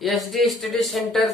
SD study centre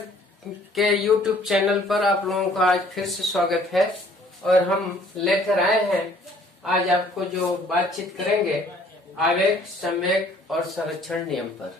के YouTube channel पर आप लोगों का आज फिर से स्वागत है। और हम लेकर आए हैं आज आपको जो बातचीत करेंगे आवेग, संवेग और संरक्षण नियम पर।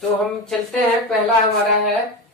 तो हम चलते हैं। पहला हमारा है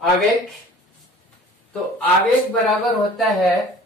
आवेग। तो आवेग बराबर होता है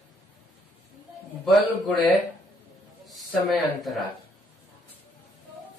बल गुणे समय अंतराल।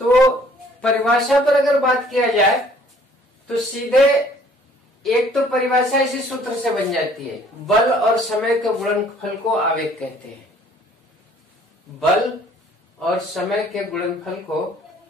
तो परिभाषा पर अगर बात किया जाए तो सीधे एक तो परिभाषा इसी सूत्र से बन जाती है, बल और समय के गुणनफल को आवेग कहते हैं। बल और समय के गुणनफल को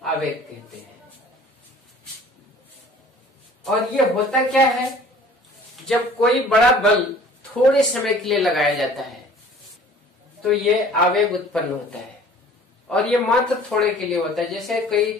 आवेग कहते हैं। और ये होता क्या है, जब कोई बड़ा बल थोड़े समय के लिए लगाया जाता है तो ये आवेग उत्पन्न होता है। और ये मात्र थोड़े के लिए होता है। जैसे कोई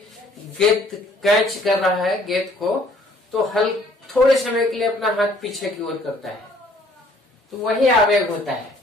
गेंद कैच कर रहा है गेंद को, तो हल थोड़े समय के लिए अपना हाथ पीछे की ओर करता है, तो वही आवेग होता है।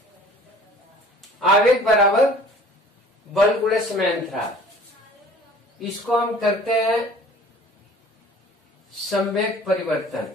आवेग बराबर बल गुणे समय अंतराल। इसको हम करते हैं संवेग परिवर्तन।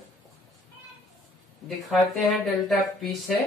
दिखाते हैं डेल्टा पी से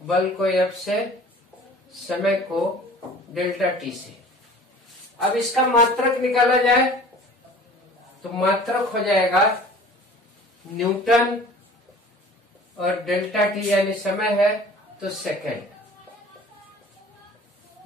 बल को एफ से, समय को डेल्टा टी से। अब इसका मात्रक निकाला जाए तो मात्रक हो जाएगा न्यूटन, और डेल्टा टी यानी समय है तो सेकेंड।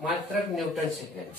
मात्रक न्यूटन सेकेंड।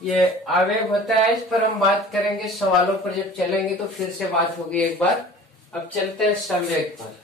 ये आवेग होता है। इस पर हम बात करेंगे सवालों पर जब चलेंगे तो फिर से बात होगी एक बार। अब चलते हैं संवेग पर।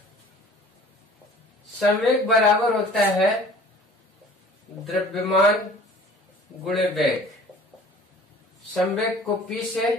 संवेग बराबर होता है द्रव्यमान गुणे वेग। संवेग को P से,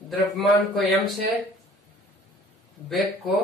द्रव्यमान को m से, वेग को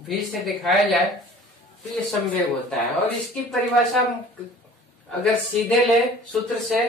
v से दिखाया जाए तो ये संवेग होता है। और इसकी परिभाषा अगर सीधे ले सूत्र से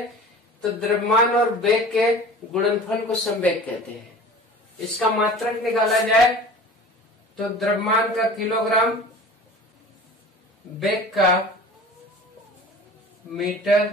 तो द्रव्यमान और वेग के गुणनफल को संवेग कहते हैं। इसका मात्रक निकाला जाए तो द्रव्यमान का किलोग्राम, वेग का मीटर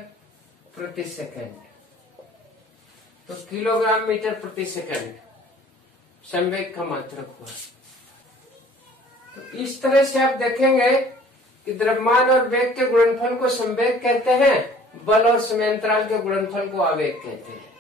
प्रति सेकंड। तो किलोग्राम मीटर प्रति सेकंड संवेग का मात्रक हुआ। तो इस तरह से आप देखेंगे कि द्रव्यमान और वेग के गुणनफल को संवेग कहते हैं, बल और समय अंतराल के गुणनफल को आवेग कहते हैं।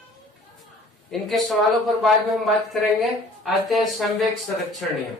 इनके सवालों पर बाद में हम बात करेंगे। आते हैं संवेग संरक्षण नियम।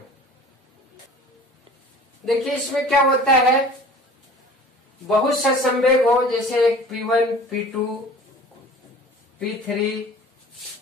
देखिए इसमें क्या होता है, बहुत सा संवेग हो, जैसे एक P1, P2, P3,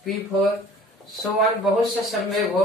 P4 so on, बहुत सा संवेग हो,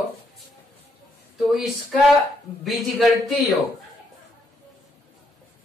तो इसका बीजगणितीय योग,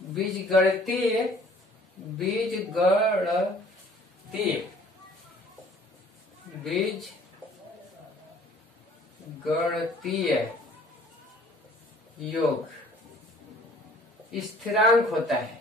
बीजगणितीय योग स्थिरांक होता है।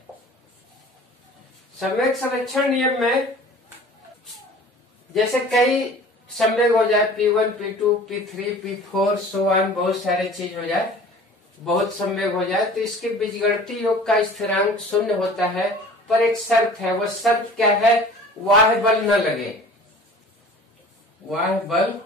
संवेग संरक्षण नियम में जैसे कई संवेग हो जाए, P1, P2, P3, P4 so on, बहुत सारे चीज हो जाए, बहुत संवेग हो जाए, तो इसके बीजगणितीय योग का स्थिरांक शून्य होता है। पर एक शर्त है, वह शर्त क्या है, बाह्य बल न लगे। बाह्य बल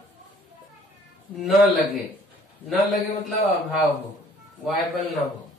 न लगे, न लगे मतलब अभाव हो, बाह्य बल न हो।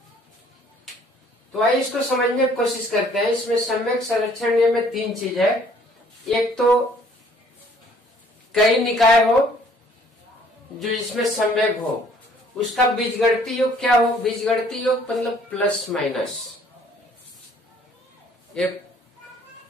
तो आइए इसको समझने की कोशिश करते हैं। इसमें संवेग संरक्षण नियम में तीन चीज है। एक तो कई निकाय हो जो इसमें संवेग हो, उसका बीजगणितीय योग क्या हो। बीजगणितीय योग मतलब प्लस माइनस। एक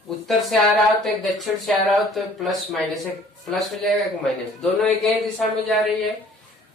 उत्तर से आ रहा हो तो एक दक्षिण से आ रहा हो तो प्लस माइनस, एक प्लस हो जाएगा एक माइनस, दोनों एक ही दिशा में जा रही है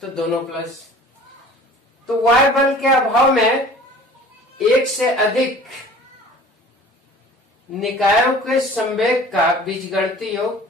तो दोनों प्लस। तो वायु बल के अभाव में एक से अधिक निकायों के संवेग का बीजगणितीय योग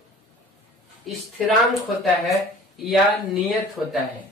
स्थिरांक होता है या नियत होता है।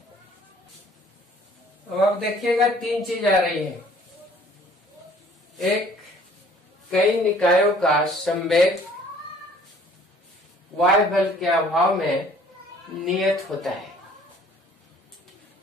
अब आप देखिएगा तीन चीज आ रही है। एक, कई निकायों का संवेग वायु बल के अभाव में नियत होता है।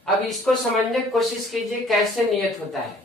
अब इसको समझने की कोशिश कीजिए कैसे नियत होता है।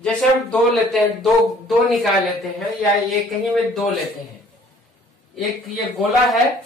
जैसे हम दो लेते हैं, दो निकाय लेते हैं, या एक ही में दो लेते हैं। एक ये गोला है,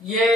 ये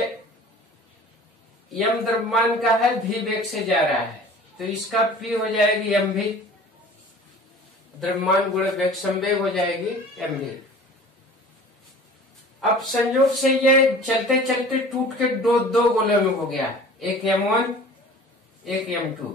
m द्रव्यमान का है, v वेग से जा रहा है, तो इसका p हो जाएगी mv, द्रव्यमान गुणे वेग संवेग हो जाएगी mv। अब संयोग से ये चलते चलते टूट के दो गोले में हो गया, एक m1 एक m2,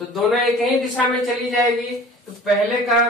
तो दोनों एक ही दिशा में चली जाएगी। तो पहले का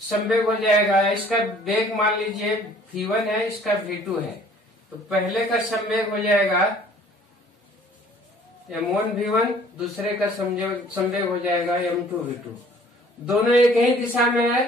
संवेग हो जाएगा, इसका वेग मान लीजिए v1 है, इसका v2 है, तो पहले का संवेग हो जाएगा m1 v1, दूसरे का संवेग हो जाएगा m2 v2। दोनों एक ही दिशा में है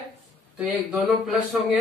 तो एक दोनों प्लस होंगे,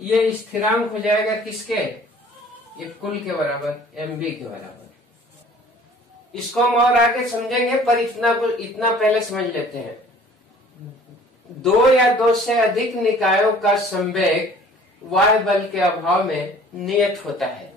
ये स्थिरांक हो जाएगा किसके, ये कुल के बराबर, mv के बराबर। इसको हम और आगे समझेंगे, पर इतना पहले समझ लेते हैं। दो या दो से अधिक निकायों का संवेग वाय बल के अभाव में नियत होता है।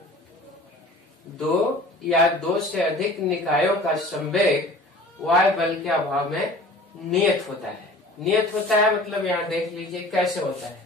दो या दो से अधिक निकायों का संवेग वाय बल के अभाव में नियत होता है। नियत होता है मतलब यहाँ देख लीजिए कैसे होता है।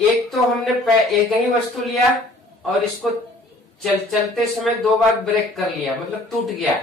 एक तो हमने एक ही वस्तु लिया और इसको चलते समय दो बार ब्रेक कर लिया, मतलब टूट गया,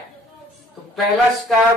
तो पहला का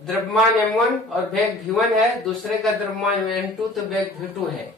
द्रव्यमान m1 और वेग v1 है, दूसरे का द्रव्यमान m2 तो वेग v2 है।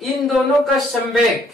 इन दोनों का संवेग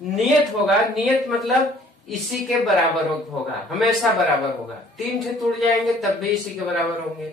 नियत होगा, नियत मतलब इसी के बराबर होगा, हमेशा बराबर होगा। 3 से टूट जाएंगे तब भी इसी के बराबर होंगे,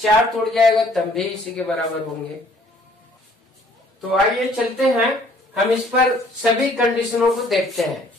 4 टूट जाएगा तब भी इसी के बराबर होंगे। तो आइए चलते हैं, हम इस पर सभी कंडीशनों को देखते हैं,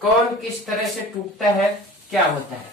कौन किस तरह से टूटता है, क्या होता है।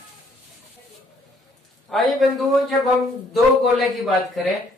आइए बंधुओं, जब हम दो गोले की बात करें,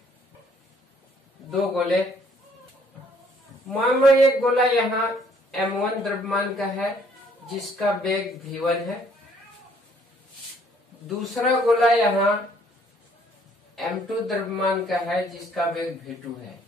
दो गोले, मान लो एक गोला यहाँ m1 द्रव्यमान का है जिसका वेग v1 है, दूसरा गोला यहाँ m2 द्रव्यमान का है जिसका वेग v2 है,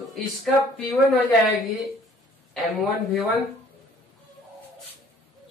तो इसका p1 हो जाएगी m1 v1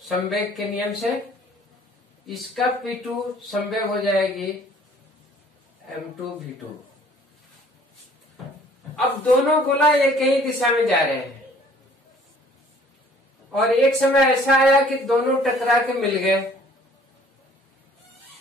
संवेग के नियम से, इसका p2 संवेग हो जाएगी m2 v2। अब दोनों गोला एक ही दिशा में जा रहे हैं और एक समय ऐसा आया कि दोनों टकरा के मिल गए,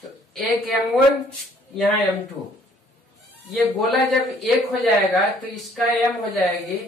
तो एक m1 यहाँ m2, ये गोला जब एक हो जाएगा तो इसका m हो जाएगी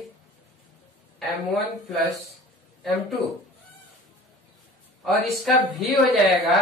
m1 प्लस m2 और इसका v हो जाएगा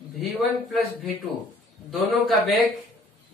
v1 प्लस v2, दोनों का वेग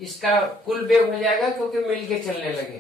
इसका कुल वेग हो जाएगा क्योंकि मिलके चलने लगे,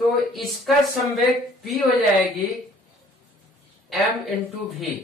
तो इसका संवेग p हो जाएगी m इंटू v,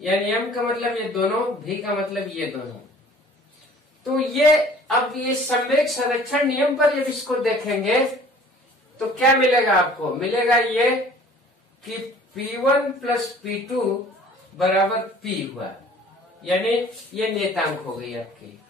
यानी m का मतलब ये दोनों, v का मतलब ये दोनों। तो ये अब ये संवेग संरक्षण नियम पर जब इसको देखेंगे तो क्या मिलेगा आपको, मिलेगा ये कि p1 प्लस p2 बराबर p हुआ, यानी ये नियतांक हो गई आपकी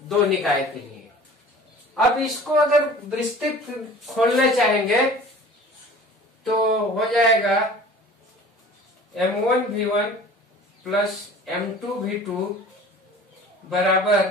दो निकाय के लिए। अब इसको अगर विस्तृत खोलना चाहेंगे तो हो जाएगा m1 v1 plus m2 v2 बराबर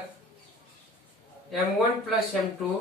m1 plus m2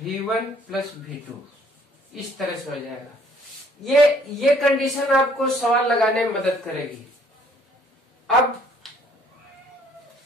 v1 plus v2, इस तरह से हो जाएगा। ये कंडीशन आपको सवाल लगाने में मदद करेगी।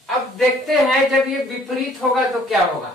अब देखते हैं जब ये विपरीत होगा तो क्या होगा,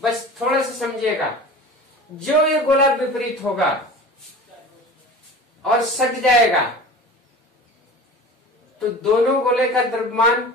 बस थोड़ा सा समझिएगा। जो ये गोला विपरीत होगा और सट जाएगा तो दोनों गोले का द्रव्यमान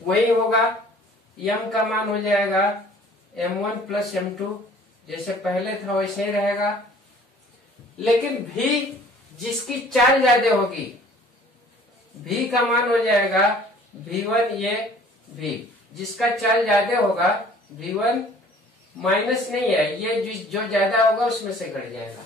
वही होगा, m का मान हो जाएगा m1 प्लस m2, जैसे पहले था वैसे ही रहेगा, लेकिन v जिसकी चाल ज्यादा होगी, v का मान हो जाएगा v1, ये v जिसका चाल ज्यादा होगा v1 माइनस नहीं है, ये जो ज्यादा होगा उसमें से घट जाएगा।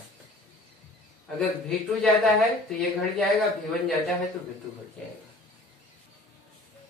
अगर v2 ज्यादा है तो ये घट जाएगा, v1 ज्यादा है तो v2 घट जाएगा।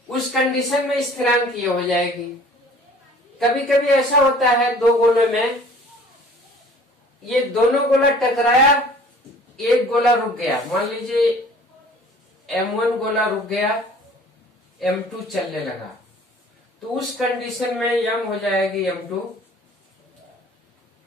उस कंडीशन में स्थिरांक ये हो जाएगी। कभी कभी ऐसा होता है दो गोलों में, ये दोनों गोला टकराया, एक गोला रुक गया, मान लीजिए m1 गोला रुक गया, m2 चलने लगा, तो उस कंडीशन में m हो जाएगी m2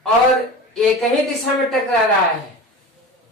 और एक ही दिशा में टकरा रहा है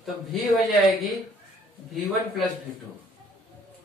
तो v हो जाएगी v1 प्लस v2।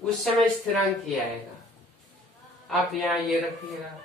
उस समय स्थिरांक ही आएगा। आप यहाँ ये रखिएगा।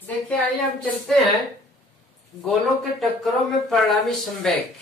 देखिए, आइए हम चलते हैं गोलों के टक्करों में परिणामी संवेग।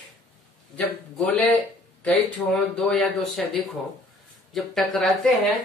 जब गोले कई हो, दो या दो से अधिक हो, जब टकराते हैं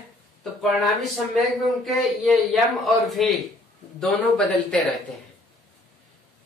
तो परिणामी संवेग में उनके ये m और v दोनों बदलते रहते हैं।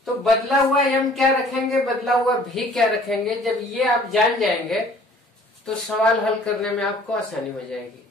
तो बदला हुआ m क्या रखेंगे, बदला हुआ v क्या रखेंगे, जब ये आप जान जाएंगे तो सवाल हल करने में आपको आसानी हो जाएगी।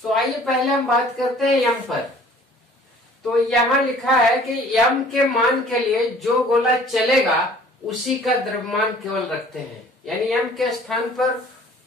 तो आइए पहले हम बात करते हैं m पर। तो यहाँ लिखा है कि m के मान के लिए जो गोला चलेगा उसी का द्रव्यमान केवल रखते हैं, यानी m के स्थान पर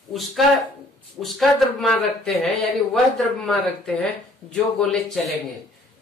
उसका द्रव्यमान रखते हैं, यानी वह द्रव्यमान रखते हैं जो गोले चलेंगे।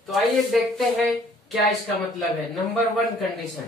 तो आइए देखते हैं क्या इसका मतलब है। नंबर 1 कंडीशन,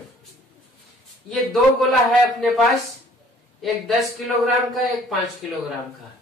ये दो गोला है अपने पास, एक 10 किलोग्राम का, एक 5 किलोग्राम का।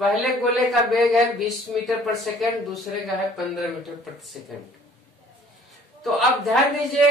पहले गोले का वेग है 20 मीटर पर सेकंड, दूसरे का है 15 मीटर प्रति सेकंड। तो अब ध्यान दीजिए,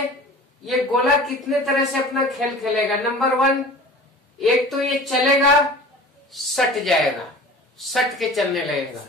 ये गोला कितने तरह से अपना खेल खेलेगा। नंबर 1, एक तो ये चलेगा, सट जाएगा, सट के चलने लगेगा।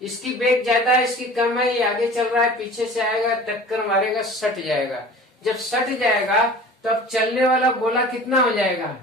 इसकी वेग ज्यादा है, इसकी कम है, ये आगे चल रहा है, पीछे से आएगा, टक्कर मारेगा, सट जाएगा। जब सट जाएगा तो अब चलने वाला गोला कितना हो जाएगा,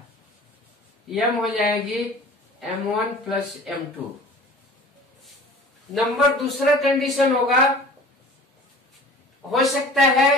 m हो जाएगी m1 प्लस m2। नंबर दूसरा कंडीशन होगा, हो सकता है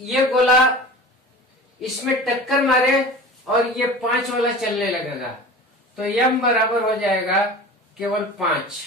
ये गोला इसमें टक्कर मारे और ये 5 वाला चलने लगेगा, तो m बराबर हो जाएगा केवल 5,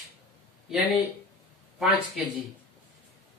यानी 5 kg।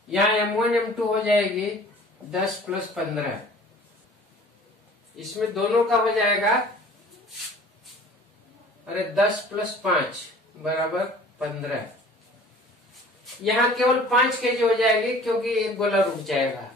यहाँ m1 m2 हो जाएगी 10 प्लस 15। इसमें दोनों का हो जाएगा, अरे 10 प्लस 5 बराबर 15। यहाँ केवल 5 kg हो जाएगी क्योंकि एक गोला रुक जाएगा।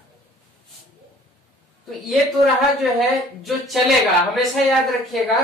तो ये तो रहा जो है जो चलेगा। हमेशा याद रखिएगा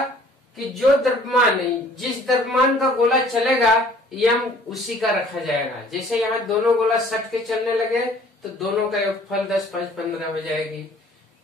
कि जो द्रव्यमान, जिस द्रव्यमान का गोला चलेगा m उसी का रखा जाएगा। जैसे यहाँ दोनों गोला सट के चलने लगे तो दोनों का योगफल 10 5 15 हो जाएगी।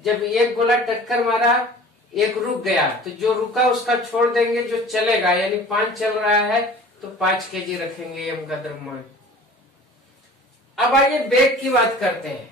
जब एक गोला टक्कर मारा, एक रुक गया, तो जो रुका उसका छोड़ देंगे, जो चलेगा यानी 5 चल रहा है तो 5 kg रखेंगे m का द्रव्यमान। अब आइए वेग की बात करते हैं।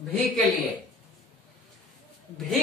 v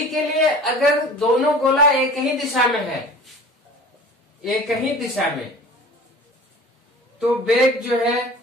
के लिए अगर दोनों गोला एक ही दिशा में है, एक ही दिशा में, तो वेग जो है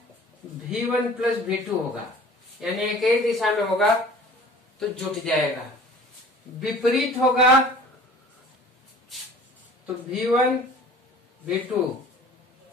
v1 प्लस v2 होगा, यानी एक ही दिशा में होगा तो जुट जाएगा। विपरीत होगा तो v1 v2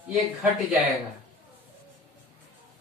ये घट जाएगा,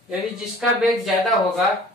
यानी जिसका वेग ज्यादा होगा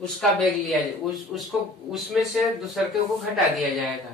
उसका वेग लिया उसको उसमें से दूसरे को घटा दिया जाएगा।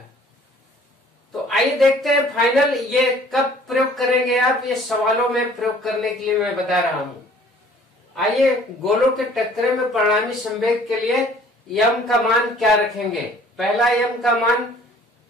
तो आइए देखते हैं फाइनल ये कब प्रयोग करेंगे आप, ये सवालों में प्रयोग करने के लिए मैं बता रहा हूं। आइए गोलों के टक्करे में परिणामी संवेग के लिए m का मान क्या रखेंगे। पहला m का मान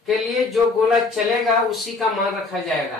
के लिए जो गोला चलेगा उसी का मान रखा जाएगा।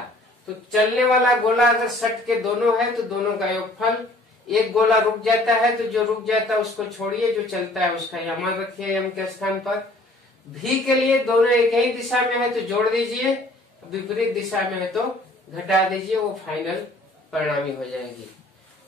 तो चलने वाला गोला अगर सट के दोनों है तो दोनों का योगफल, एक गोला रुक जाता है तो जो रुक जाता है उसको छोड़िए, जो चलता है उसका यहाँ मान रखिए m के स्थान पर। v के लिए दोनों एक ही दिशा में है तो जोड़ दीजिए, विपरीत दिशा में है तो घटा दीजिए, वो फाइनल परिणामी हो जाएगी।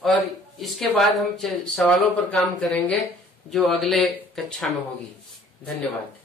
और इसके बाद हम सवालों पर काम करेंगे जो अगले कक्षा में होगी। धन्यवाद।